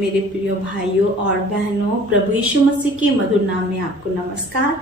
मेरे प्रिय भाइयों और बहनों, प्रभु यीशु मसीह के मधुर नाम में आपको नमस्कार।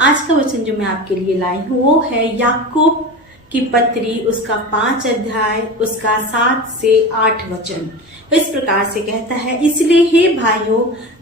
आज का वचन जो मैं आपके लिए लाई हूँ वो है याकूब की पत्री, उसका 5 अध्याय, उसका 7 से 8 वचन। इस प्रकार से कहता है, इसलिए हे भाइयों,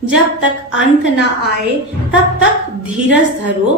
जब तक अंत न आए तब तक धीरज धरो।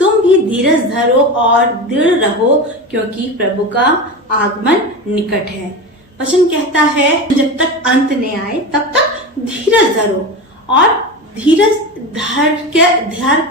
तुम भी धीरज धरो और दृढ़ रहो, क्योंकि प्रभु का आगमन निकट है। वचन कहता है, जब तक अंत न आए तब तक धीरज धरो और धीरज धर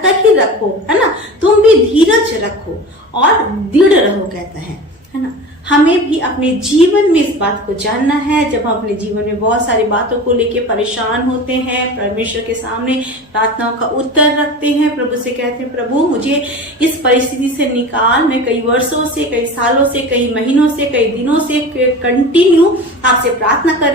कर ही रखो, है ना। तुम भी धीरज रखो और दृढ़ रहो, कहता है ना। हमें भी अपने जीवन में इस बात को जानना है। जब हम अपने जीवन में बहुत सारी बातों को लेके परेशान होते हैं, परमेश्वर के सामने प्रार्थनाओं का उत्तर रखते हैं, प्रभु से कहते हैं, प्रभु मुझे इस परिस्थिति से निकाल। मैं कई वर्षों से, कई सालों से, कई महीनों से, कई दिनों से कंटिन्यू आपसे प्रार्थना कर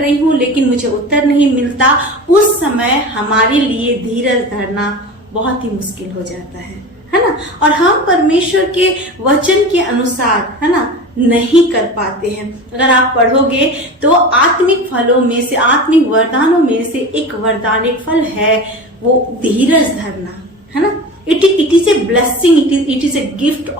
रही हूँ, लेकिन मुझे उत्तर नहीं मिलता। उस समय हमारे लिए धीरज धरना बहुत ही मुश्किल हो जाता है ना। और हम परमेश्वर के वचन के अनुसार, है ना, नहीं कर पाते हैं। अगर आप पढ़ोगे तो आत्मिक फलों में से, आत्मिक वरदानों में से एक वरदान, एक फल है वो धीरज धरना, है ना। It is a blessing. It is a gift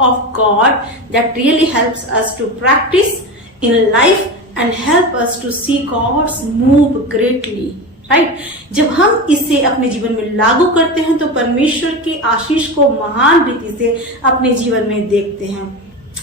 of God that really helps us to practice in life and help us to see God's move greatly. Right जब हम इसे अपने जीवन में लागू करते हैं तो परमेश्वर की आशीष को महान रीति से अपने जीवन में देखते हैं।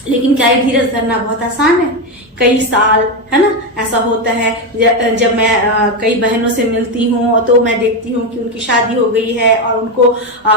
लेकिन क्या ये धीरज धरना बहुत आसान है? कई साल, है ना, ऐसा होता है। जब मैं कई बहनों से मिलती हूँ तो मैं देखती हूँ कि उनकी शादी हो गई है और उनको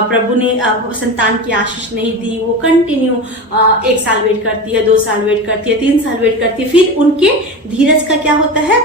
प्रभु ने संतान की आशीष नहीं दी। वो कंटिन्यू 1 साल वेट करती है, 2 साल वेट करती है, 3 साल वेट करती है। फिर उनके धीरज का क्या होता है,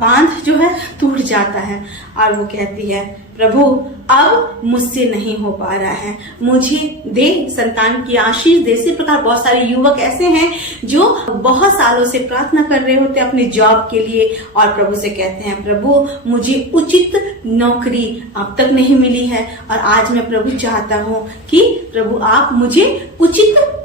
बांध जो है टूट जाता है और वो कहती है, प्रभु अब मुझसे नहीं हो पा रहा है, मुझे दे, संतान की आशीष दे। इसी प्रकार बहुत सारे युवक ऐसे हैं जो बहुत सालों से प्रार्थना कर रहे होते हैं अपने जॉब के लिए और प्रभु से कहते हैं, प्रभु मुझे उचित नौकरी अब तक नहीं मिली है और आज मैं प्रभु चाहता हूँ कि प्रभु आप मुझे उचित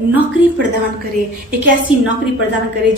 नौकरी प्रदान करें, एक ऐसी नौकरी प्रदान करें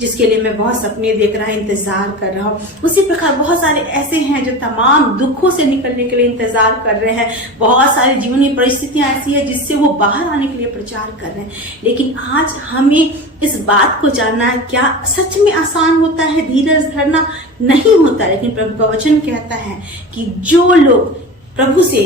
जिसके लिए मैं बहुत सपने देख रहा, इंतजार कर रहा हूँ। उसी प्रकार बहुत सारे ऐसे हैं जो तमाम दुखों से निकलने के लिए इंतजार कर रहे हैं। बहुत सारी जीवनी परिस्थितियां ऐसी है जिससे वो बाहर आने के लिए प्रचार कर रहे हैं। लेकिन आज हमें इस बात को जानना है, क्या सच में आसान होता है धीरज धरना? नहीं होता। लेकिन प्रभु का वचन कहता है कि जो लोग प्रभु से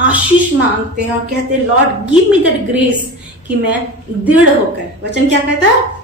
आशीष मांगते हैं और कहते हैं, Lord give me that grace, कि मैं दृढ़ होकर, वचन क्या कहता है,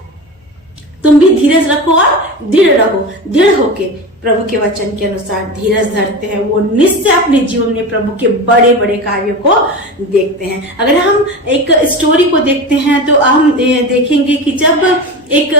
तुम भी धीरज रखो और दृढ़ रहो। दृढ़ होके प्रभु के वचन के अनुसार धीरज धरते हैं, वो निश्चय अपने जीवन में प्रभु के बड़े बड़े कार्यों को देखते हैं। अगर हम एक स्टोरी को देखते हैं तो हम देखेंगे कि जब एक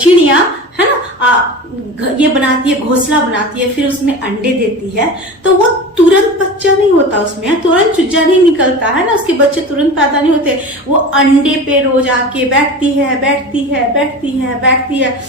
चिड़िया, है ना, ये बनाती है, घोंसला बनाती है, फिर उसमें अंडे देती है, तो वो तुरंत बच्चा नहीं होता, उसमें तुरंत चूजा नहीं निकलता, है ना, उसके बच्चे तुरंत पैदा नहीं होते। वो अंडे पे रोज आके बैठती है, बैठती है, बैठती है, बैठती है।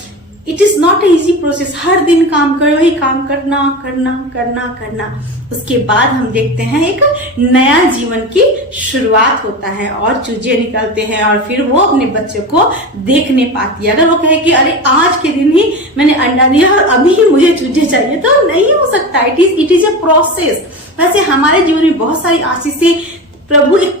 It is not easy process. हर दिन काम करो, वही काम करना करना करना करना। उसके बाद हम देखते हैं एक नया जीवन की शुरुआत होता है और चूजे निकलते हैं और फिर वो अपने बच्चों को देख नहीं पाती है। अगर वो कहे कि अरे आज के दिन ही मैंने अंडा दिया और अभी ही मुझे चूजे चाहिए, तो नहीं हो सकता। It is a process. वैसे हमारे जीवन में बहुत सारी आशीषें प्रभु एक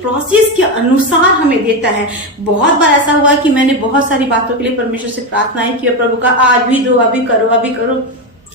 प्रोसेस के अनुसार हमें देता है। बहुत बार ऐसा हुआ कि मैंने बहुत सारी बातों के लिए परमेश्वर से प्रार्थनाएं की और प्रभु का आज भी दो, अभी करो, अभी करो,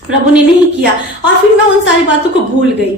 प्रभु ने नहीं किया और फिर मैं उन सारी बातों को भूल गई।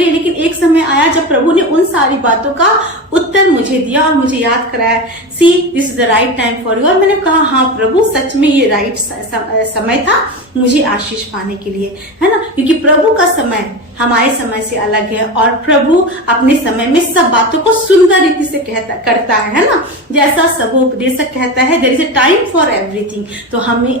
लेकिन एक समय आया जब प्रभु ने उन सारी बातों का उत्तर मुझे दिया और मुझे याद कराया, see this is the right time for you. और मैंने कहा, हाँ प्रभु, सच में ये राइट समय था मुझे आशीष पाने के लिए, है ना। क्योंकि प्रभु का समय हमारे समय से अलग है और प्रभु अपने समय में सब बातों को सुंदर रीति से करता है ना। जैसा सब उपदेशक कहता है, there is a time for everything. तो हमें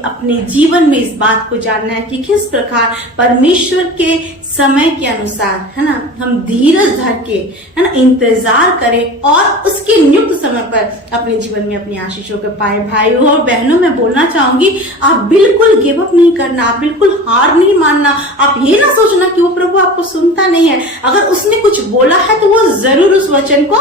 अपने जीवन में इस बात को जानना है कि किस प्रकार परमेश्वर के समय के अनुसार, है ना, हम धीरज धर के, है ना, इंतजार करें और उसके नियुक्त समय पर अपने जीवन में अपनी आशीषों को पाए। भाइयों और बहनों, मैं बोलना चाहूंगी, आप बिल्कुल गिव अप नहीं करना, आप बिल्कुल हार नहीं मानना। आप ये ना सोचना कि वो प्रभु आपको सुनता नहीं है। अगर उसने कुछ बोला है तो वो जरूर उस वचन को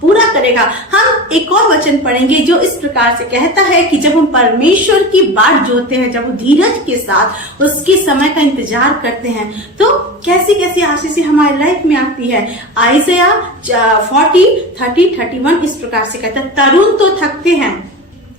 पूरा करेगा। हम एक और वचन पढ़ेंगे जो इस प्रकार से कहता है कि जब हम परमेश्वर की बाट जोते हैं, जब धीरज के साथ उसके समय का इंतजार करते हैं, तो कैसी कैसी आशीषें हमारी लाइफ में आती है। आइज़ाया 40:30-31 इस प्रकार से कहता है, तरुण तो थकते हैं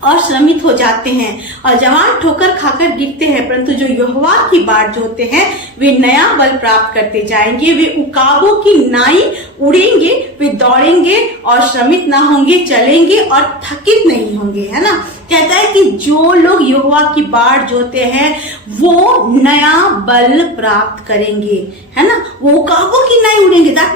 और श्रमित हो जाते हैं और जवान ठोकर खाकर गिरते हैं, परंतु जो यहोवा की बाट जोते हैं वे नया बल प्राप्त करते जाएंगे। वे उकाबों की नाई उड़ेंगे, वे दौड़ेंगे और श्रमित ना होंगे, चलेंगे और थकित नहीं होंगे, है ना। कहता है कि जो लोग यहोवा की बाट जोते हैं वो नया बल प्राप्त करेंगे, है ना। वो उकाबों की नाई उड़ेंगे, दैट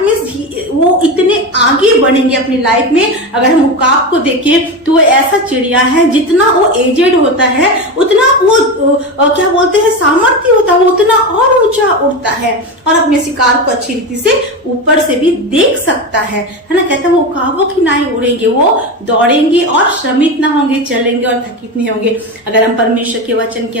मीन्स वो इतने आगे बढ़ेंगे अपनी लाइफ में। अगर हम उकाब को देखें तो वो ऐसा चिड़िया है, जितना वो एजेड होता है उतना वो क्या बोलते हैं, सामर्थ्य होता है, वो उतना और ऊंचा उड़ता है और अपने शिकार को अच्छी रीति से ऊपर से भी देख सकता है ना। कहता है वो उकाबों की नाई उड़ेंगे, वो दौड़ेंगे और श्रमित ना होंगे, चलेंगे और थकित नहीं होंगे। अगर हम परमेश्वर के वचन के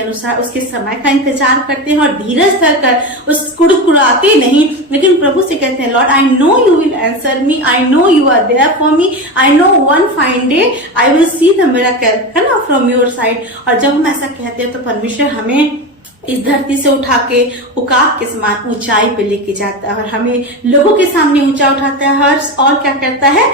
अनुसार उसके समय का इंतजार करते हैं और धीरज धरकर उस कुड़कुड़ाते नहीं, लेकिन प्रभु से कहते हैं, lord I know you will answer me, I know you are there for me, I know one fine day I will see the miracle, है ना, फ्रॉम योर साइड। और जब हम ऐसा कहते हैं तो परमेश्वर हमें इस धरती से उठा के उकाब के समान ऊंचाई पे लेके जाता है और हमें लोगों के सामने ऊंचा उठाता है। हर और क्या करता है,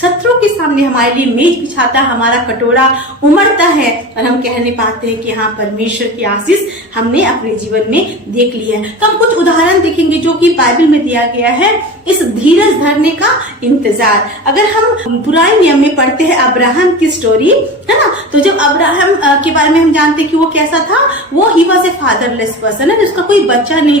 शत्रु के सामने हमारे लिए मेज बिछाता है, हमारा कटोरा उमड़ता है और हम कहने पाते हैं कि हाँ, परमेश्वर की आशीष हमने अपने जीवन में देख ली है। तो हम कुछ उदाहरण देखेंगे जो कि बाइबल में दिया गया है इस धीरज धरने का इंतजार। अगर हम पुराने नियम में पढ़ते हैं अब्राहम की स्टोरी, है ना, तो जब अब्राहम के बारे में हम जानते हैं कि वो कैसा था, वो he was a fatherless person, है, उसका कोई बच्चा नहीं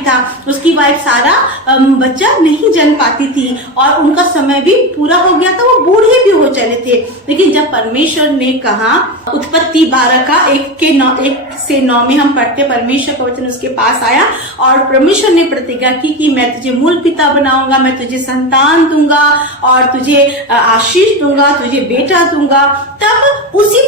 था, उसकी वाइफ सारा बच्चा नहीं जन्म पाती थी और उनका समय भी पूरा हो गया था, वो बूढ़े भी हो चले थे। लेकिन जब परमेश्वर ने कहा, उत्पत्ति 12 का 1 से 9 में हम पढ़ते, परमेश्वर का वचन उसके पास आया और परमेश्वर ने प्रतिज्ञा की कि मैं तुझे मूल पिता बनाऊंगा, मैं तुझे संतान दूंगा और तुझे आशीष दूंगा, तुझे बेटा दूंगा। तब उसी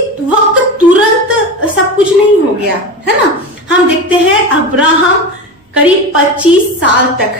वक्त तुरंत सब कुछ नहीं हो गया, है ना। हम देखते हैं अब्राहम करीब 25 साल तक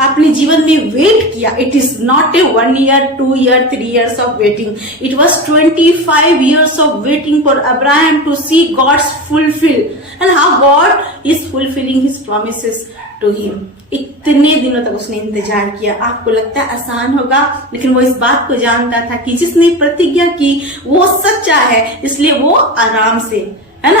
अपने जीवन में वेट किया। It is not a 1 year, 2 year, 3 years of waiting. It was 25 years of waiting for Abraham to see God's fulfill and how God is fulfilling His promises to him. इतने दिनों तक उसने इंतजार किया। आपको लगता है आसान होगा, लेकिन वो इस बात को जानता था कि जिसने प्रतिज्ञा की वो सच्चा है, इसलिए वो आराम से, है ना,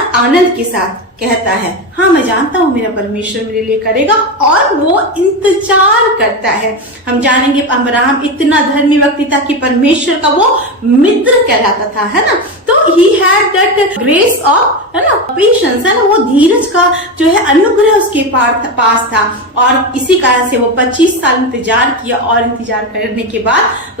आनंद के साथ कहता है, हाँ मैं जानता हूँ मेरा परमेश्वर मेरे लिए करेगा, और वो इंतजार करता है। हम जानेंगे अब्राहम इतना धर्मी व्यक्ति था कि परमेश्वर का वो मित्र कहलाता था, है ना। तो he had that grace of, है ना, पेशेंस, है ना, वो धीरज का जो है अनुग्रह उसके पास था और इसी कारण से वो 25 साल इंतजार किया और इंतजार करने के बाद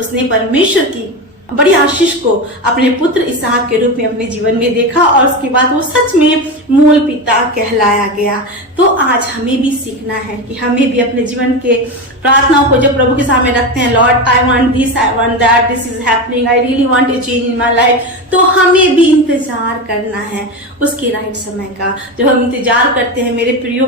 उसने परमेश्वर की बड़ी आशीष को अपने पुत्र इसहाक के रूप में अपने जीवन में देखा और उसके बाद वो सच में मूल पिता कहलाया गया। तो आज हमें भी सीखना है कि हमें भी अपने जीवन के प्रार्थनाओं को जब प्रभु के सामने रखते हैं, lord I want this, I want that, this is happening, I really want a change in my life, तो हमें भी इंतजार करना है उसके राइट समय का। जब हम इंतजार करते हैं मेरे प्रियो,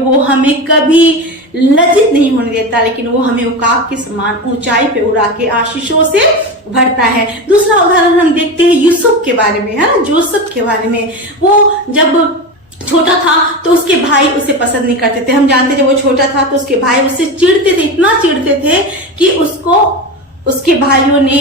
वो हमें कभी लज्जित नहीं होने देता, लेकिन वो हमें उकाब के समान ऊंचाई पे उड़ा के आशीषों से भरता है। दूसरा उदाहरण हम देखते हैं यूसुफ के बारे में, है ना, जोसेफ के बारे में। वो जब छोटा था तो उसके भाई उसे पसंद नहीं करते थे। हम जानते जब वो छोटा था तो उसके भाई उससे चिढ़ते थे, इतना चिढ़ते थे कि उसको उसके भाइयों ने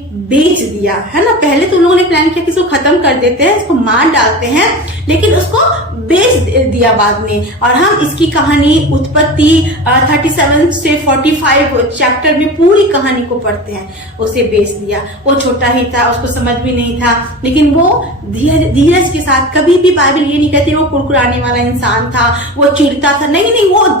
बेच दिया, है ना। पहले तो उन लोगों ने प्लान किया कि इसको खत्म कर देते हैं, इसको मार डालते हैं, लेकिन उसको बेच दिया बाद में। और हम इसकी कहानी उत्पत्ति 37 से 45 चैप्टर में पूरी कहानी को पढ़ते हैं। उसे बेच दिया, वो छोटा ही था, उसको समझ भी नहीं था, लेकिन वो धीरज के साथ, कभी भी बाइबल ये नहीं कहती वो कुड़कुड़ाने वाला इंसान था, वो चिढ़ता था, नहीं, वो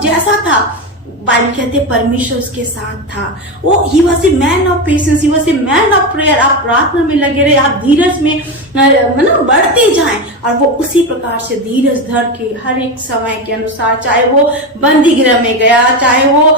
जैसा था बाइबल कहते हैं परमेश्वर उसके साथ था। वो he was a man of patience, he was a man of prayer. आप प्रार्थना में लगे रहे, आप धीरज में मतलब बढ़ते जाएं, और वो उसी प्रकार से धीरज धर के हर एक समय के अनुसार, चाहे वो बंदी गृह में गया, चाहे वो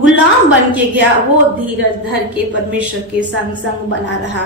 गुलाम बन के गया, वो धीरज धर के परमेश्वर के संग संग बना रहा।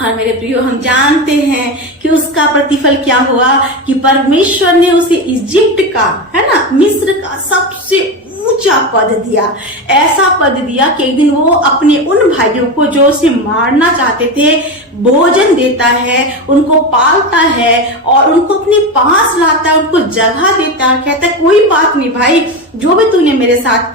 और मेरे प्रियो, हम जानते हैं कि उसका प्रतिफल क्या हुआ कि परमेश्वर ने उसे इजिप्ट का, है ना, मिस्र का सबसे ऊंचा पद दिया। ऐसा पद दिया कि एक दिन वो अपने उन भाइयों को जो उसे मारना चाहते थे भोजन देता है, उनको पालता है और उनको अपने पास लाता है, उनको जगह देता है, कहता है कोई बात नहीं भाई, जो भी तूने मेरे साथ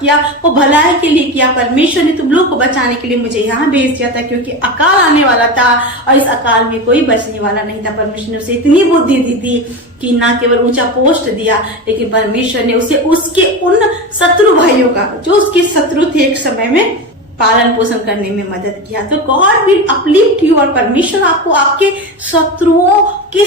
किया वो भलाई के लिए किया। परमेश्वर ने तुम लोग को बचाने के लिए मुझे यहाँ भेज दिया था, क्योंकि अकाल आने वाला था और इस अकाल में कोई बचने वाला नहीं था। परमेश्वर ने उसे इतनी बुद्धि दी थी कि ना केवल ऊंचा पोस्ट दिया, लेकिन परमेश्वर ने उसे उसके उन शत्रु भाइयों का, जो उसके शत्रु थे, एक समय में पालन पोषण करने में मदद किया। तो गॉड विल अपलिफ्ट यू, और परमेश्वर आपको आपके शत्रुओं के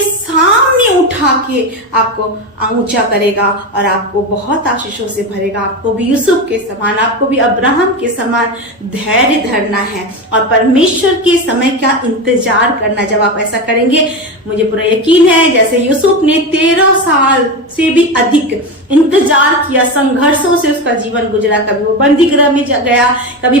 सामने उठा के आपको ऊंचा करेगा और आपको बहुत आशीषों से भरेगा। आपको भी यूसुफ के समान, आपको भी अब्राहम के समान धैर्य धरना है और परमेश्वर के समय का इंतजार करना। जब आप ऐसा करेंगे, मुझे पूरा यकीन है, जैसे यूसुफ ने 13 साल से भी अधिक इंतजार किया, संघर्षों से उसका जीवन गुजरा। कभी वो बंदी गृह में गया, कभी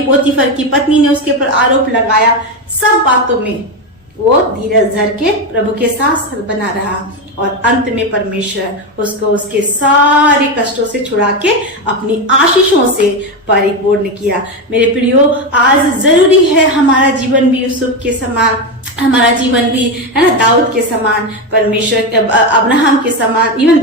पोतीफर की पत्नी ने उसके ऊपर आरोप लगाया, सब बातों में वो धीरज धर के प्रभु के साथ बना रहा और अंत में परमेश्वर उसको उसके सारे कष्टों से छुड़ा के अपनी आशीषों से परिपूर्ण किया। मेरे प्रियो, आज जरूरी है हमारा जीवन भी यूसुफ के समान, हमारा जीवन भी, है ना, दाऊद के समान, परमेश्वर अब्राहम के समान, इवन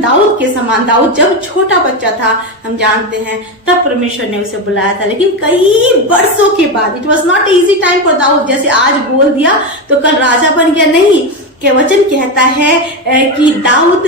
दाऊद के समान। दाऊद जब छोटा बच्चा था, हम जानते हैं, तब परमेश्वर ने उसे बुलाया था, लेकिन कई वर्षों के बाद, it was not easy time for दाऊद। जैसे आज बोल दिया तो कल राजा बन गया, नहीं। के वचन कहता है कि दाऊद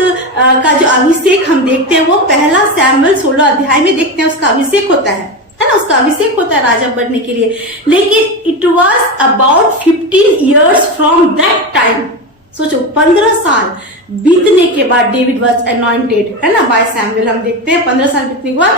का जो अभिषेक हम देखते हैं वो पहला सैमुएल 16 अध्याय में देखते हैं, उसका अभिषेक होता है ना, उसका अभिषेक होता है राजा बनने के लिए। लेकिन it was about 15 years from that time. सोचो, 15 साल बीतने के बाद डेविड वॉज अनॉइंटेड, है ना, बाय सैमुएल। हम देखते हैं 15 साल बीतने के बाद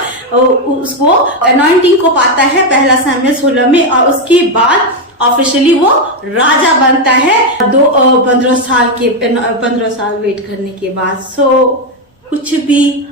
उसको अनॉइंटिंग को पाता है पहला सैमुएल 16 में, और उसके बाद ऑफिशियली वो राजा बनता है 15 साल वेट करने के बाद। सो कुछ भी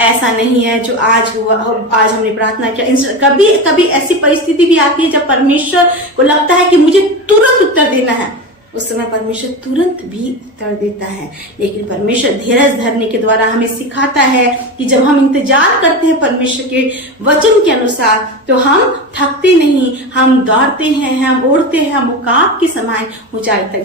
ऐसा नहीं है जो आज हुआ। आज हमने प्रार्थना किया, कभी कभी ऐसी परिस्थिति भी आती है जब परमेश्वर को लगता है कि मुझे तुरंत उत्तर देना है, उस समय परमेश्वर तुरंत भी उत्तर देता है। लेकिन परमेश्वर धीरज धरने के द्वारा हमें सिखाता है कि जब हम इंतजार करते हैं परमेश्वर के वचन के अनुसार, तो हम थकते नहीं, हम दौड़ते हैं, हम उड़ते हैं, हम उकाब के समान ऊंचाई तक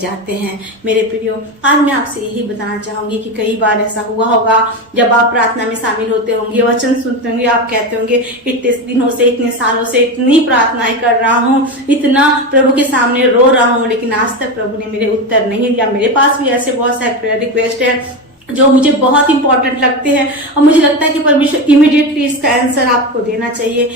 जाते हैं। मेरे प्रियो, आज मैं आपसे यही बताना चाहूंगी कि कई बार ऐसा हुआ होगा जब आप प्रार्थना में शामिल होते होंगे, वचन सुनते होंगे, आप कहते होंगे इतने दिनों से, इतने सालों से इतनी प्रार्थनाएं कर रहा हूँ, इतना प्रभु के सामने रो रहा हूँ, लेकिन आज तक प्रभु ने मेरे उत्तर नहीं दिया। मेरे पास भी ऐसे बहुत सारे प्रेयर रिक्वेस्ट है जो मुझे बहुत इंपॉर्टेंट लगते हैं और मुझे लगता है कि परमेश्वर इमीडिएटली इसका आंसर आपको देना चाहिए,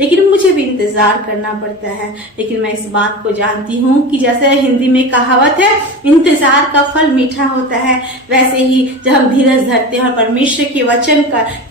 लेकिन मुझे भी इंतजार करना पड़ता है। लेकिन मैं इस बात को जानती हूँ कि जैसे हिंदी में कहावत है, इंतजार का फल मीठा होता है, वैसे ही जब हम धीरज धरते हैं और परमेश्वर के वचन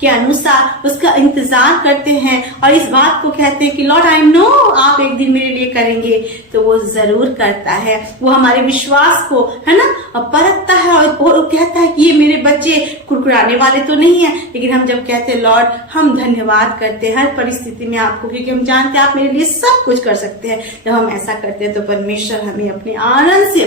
के अनुसार उसका इंतजार करते हैं और इस बात को कहते हैं कि लॉर्ड आई नो आप एक दिन मेरे लिए करेंगे, तो वो जरूर करता है। वो हमारे विश्वास को, है ना, परखता है और कहता है कि ये मेरे बच्चे कुरकुराने वाले तो नहीं है। लेकिन हम जब कहते हैं लॉर्ड, हम धन्यवाद करते हैं हर परिस्थिति में आपको, क्योंकि हम जानते हैं आप मेरे लिए सब कुछ कर सकते हैं। जब हम ऐसा करते हैं तो परमेश्वर हमें अपने आनंद से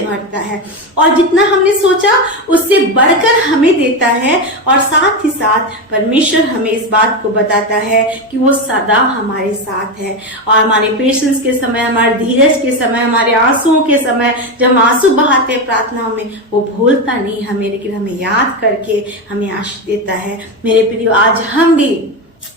भरता है और जितना हमने सोचा उससे बढ़कर हमें देता है। और साथ ही साथ परमेश्वर हमें इस बात को बताता है कि वो सदा हमारे साथ है और हमारे पेशेंस के समय, हमारे धीरज के समय, हमारे आंसुओं के समय, जब हम आंसू बहाते हैं प्रार्थनाओं में, वो भूलता नहीं हमें, लेकिन हमें याद करके हमें आशीष देता है। मेरे प्रियो, आज हम भी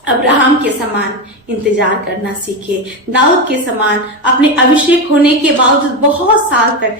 अब्राहम के समान इंतजार करना सीखे, दाऊद के समान अपने अभिषेक होने के बावजूद बहुत साल तक,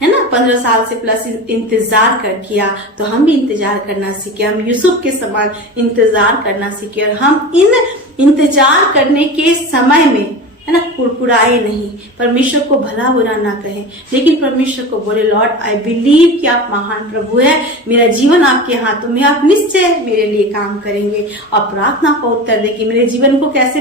है ना, 15 साल से प्लस इंतजार कर किया, तो हम भी इंतजार करना सीखे। हम यूसुफ के समान इंतजार करना सीखे और हम इन इंतजार करने के समय में, है ना, कुड़कुड़ाए नहीं, परमेश्वर को भला बुरा ना कहे, लेकिन परमेश्वर को बोले लॉर्ड आई बिलीव कि आप महान प्रभु है, मेरा जीवन आपके हाथों में, आप निश्चय मेरे लिए काम करेंगे और प्रार्थना का उत्तर देके मेरे जीवन को कैसे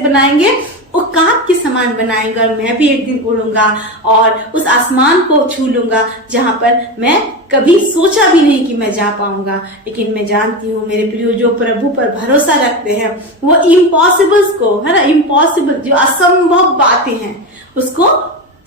बनाएंगे, उकाब के समान बनाएंगे और मैं भी एक दिन उड़ूंगा और उस आसमान को छू लूंगा जहां पर मैं कभी सोचा भी नहीं कि मैं जा पाऊंगा। लेकिन मैं जानती हूँ मेरे प्रियो, जो प्रभु पर भरोसा रखते हैं वो इम्पॉसिबल्स को, है ना, इम्पॉसिबल जो असंभव बातें हैं उसको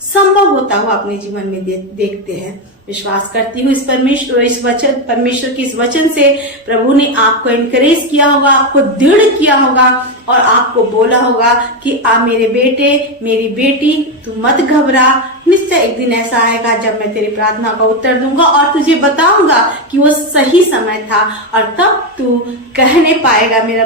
संभव होता हुआ अपने जीवन में देखते हैं। विश्वास करती हूँ इस परमेश्वर के इस वचन से प्रभु ने आपको एनकरेज किया होगा, आपको दृढ़ किया होगा और आपको बोला होगा कि आ मेरे बेटे मेरी बेटी तू मत घबरा, निश्चय एक दिन ऐसा आएगा जब मैं तेरी प्रार्थना का उत्तर दूंगा और तुझे बताऊंगा कि वो सही समय था और तब तू कहने पाएगा, मेरा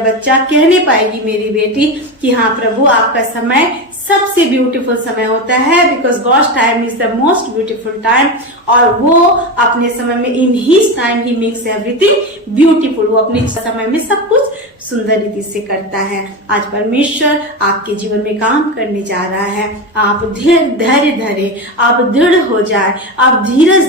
बच्चा कहने पाएगी मेरी बेटी कि हाँ प्रभु आपका समय सबसे ब्यूटीफुल समय होता है, because God's time is the most beautiful time. और वो अपने समय में इन हिज टाइम ही मेक्स एवरीथिंग ब्यूटीफुल, वो अपने समय में सब कुछ सुंदर रीति से करता है। आज परमेश्वर आपके जीवन में काम करने जा रहा है। आप धैर्य धरे, आप दृढ़ हो जाए, आप धीरज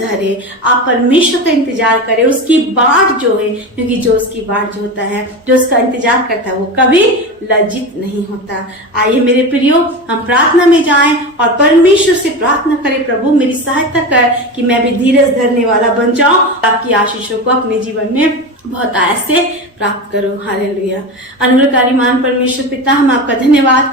धरे, आप परमेश्वर का इंतजार करें, उसकी बाट जो है, क्योंकि जो उसकी बाट जो होता है, जो उसका इंतजार करता है वो कभी लज्जित नहीं होता। आइए मेरे प्रियो, हम प्रार्थना में जाएं और परमेश्वर से प्रार्थना करें, प्रभु मेरी सहायता कर कि मैं भी धीरज धरने वाला बन जाऊं, आपकी आशीषों को अपने जीवन में बहुत आयत से प्राप्त करो। हालेलुया। अनुग्रहकारी मान परमेश्वर पिता, हम आपका धन्यवाद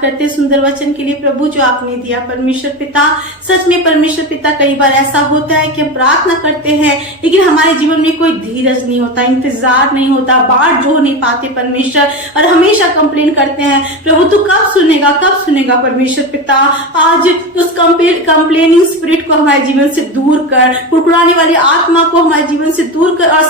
करते हैं सुंदर वचन के लिए प्रभु जो आपने दिया। परमेश्वर पिता, सच में परमेश्वर पिता कई बार ऐसा होता है कि हम प्रार्थना करते हैं लेकिन हमारे जीवन में कोई धीरज नहीं होता, इंतजार नहीं होता, बाट जो नहीं पाते परमेश्वर, और हमेशा कंप्लेन करते हैं प्रभु तू कब सुनेगा, कब सुनेगा। परमेश्वर पिता, आज उस कंप्लेनिंग स्पिरिट को हमारे जीवन से दूर कर, कुड़कुड़ाने वाली आत्मा को हमारे जीवन से दूर कर और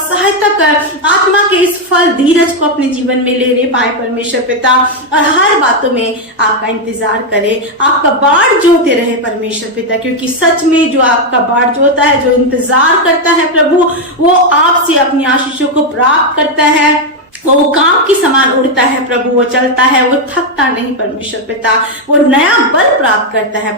सहायता कर आत्मा के इस फल धीरज को अपने जीवन में लेने पाए परमेश्वर पिता, और हर बातों में आपका इंतजार करे, आपका बाट जोते रहे परमेश्वर पिता, क्योंकि सच में जो आपका बाट जोता है, जो इंतजार करता है प्रभु, वो आपसे अपनी आशीषों को प्राप्त करता है, वो काम के समान उड़ता है प्रभु, वो चलता है, वो थकता नहीं परमेश्वर पिता, वो नया बल प्राप्त करता है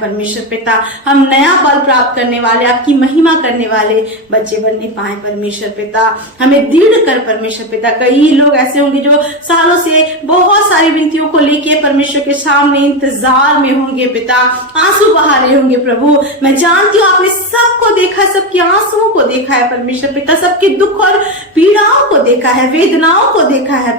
परमेश्वर पिता। हम नया बल प्राप्त करने वाले, आपकी महिमा करने वाले बच्चे बनने पाए परमेश्वर पिता, हमें दृढ़ कर परमेश्वर पिता। कई लोग ऐसे होंगे जो सालों से बहुत सारी विनतियों को लेके परमेश्वर के सामने इंतजार में होंगे पिता, आंसू बहा रहे होंगे प्रभु। मैं जानती हूँ आपने सबको देखा है, सबके आंसुओं को देखा है परमेश्वर पिता, सबके दुख और पीड़ाओं को देखा है, वेदनाओं को देखा है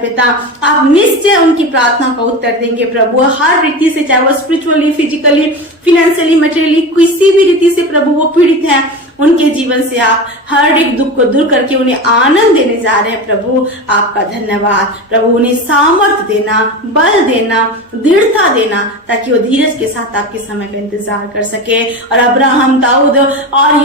पिता। आप निश्चय उनकी प्रार्थना का उत्तर देंगे प्रभु, हर रीति से, चाहे वो स्पिरिचुअली, फिजिकली, फिनेंशियली, मटेरियली, किसी भी रीति से प्रभु वो पीड़ित हैं, उनके जीवन से आप हर एक दुख को दूर करके उन्हें आनंद देने जा रहे हैं प्रभु। आपका धन्यवाद प्रभु, उन्हें सामर्थ देना, बल देना, दृढ़ता देना, ताकि वो धीरज के साथ आपके समय का इंतजार कर सके और अब्राहम, दाऊद और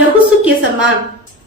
यहोशू के समान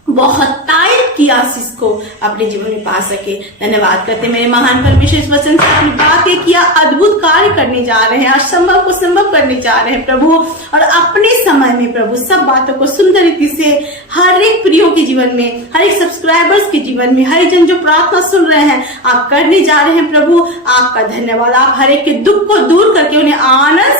बहुत तारीफ की आशीष को अपने जीवन में पा सके। धन्यवाद करते मेरे महान परमेश्वर, इस वचन से अपनी बातें किया, अद्भुत कार्य करने जा रहे हैं, असंभव को संभव करने जा रहे हैं प्रभु, और अपने समय में प्रभु सब बातों को सुंदर रीति से हर एक प्रियो के जीवन में, हर एक सब्सक्राइबर्स के जीवन में, हर एक जन जो प्रार्थना सुन रहे हैं आप करने जा रहे हैं प्रभु। आपका धन्यवाद, आप हर एक के दुख को दूर करके उन्हें आनंद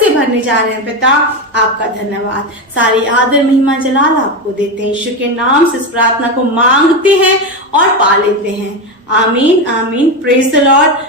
से भरने जा रहे हैं पिता। आपका धन्यवाद, सारी आदर महिमा जलाल आपको देते हैं, यीशु के नाम से प्रार्थना को मांगते हैं और पा लेते हैं। आमीन आमीन। Praise the lord.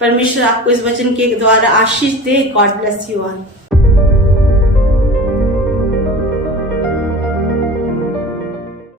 परमेश्वर आपको इस वचन के द्वारा आशीष दे। God bless you all.